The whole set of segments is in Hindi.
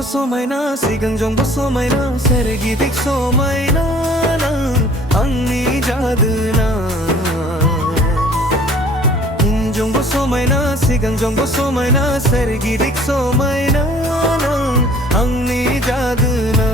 정보 소마이나 시간 정보 소마이나 세르기딕 소마이나 angni jaduna 정보 소마이나 시간 정보 소마이나 세르기딕 소마이나 angni jaduna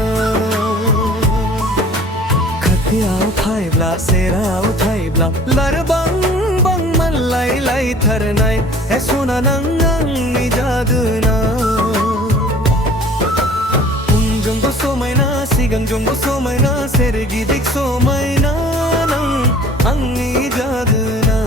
खतियाव थाइब्ला सेराव थाइब्ला लारबां बां मलाई लाई थारनाय ए सना नों आंनि जादुना उनजोंबो समायना सिगांजोंबो समायना सोरगिदिं समायना नों आंनि जादुना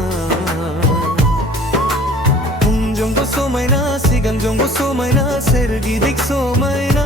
उनजोंबो समायना सिगांजोंबो समायना सोरगिदिं समायना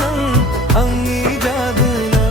नों आंनि जादुना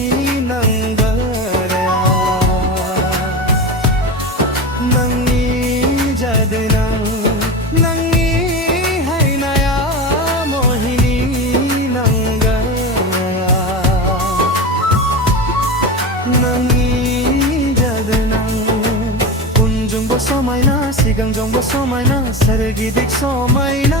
समायना सिगांजोंबो समायना सोरगिदिं समायना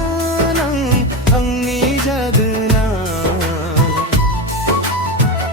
नों आंनि जादुना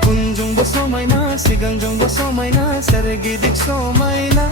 उनजोंबो समायना सिगांजोंबो समायना सोरगिदिं समायना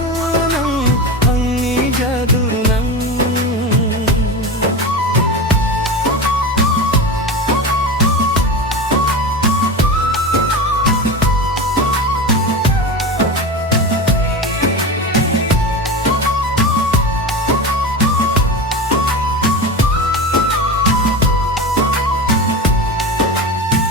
नों आंनि जादुना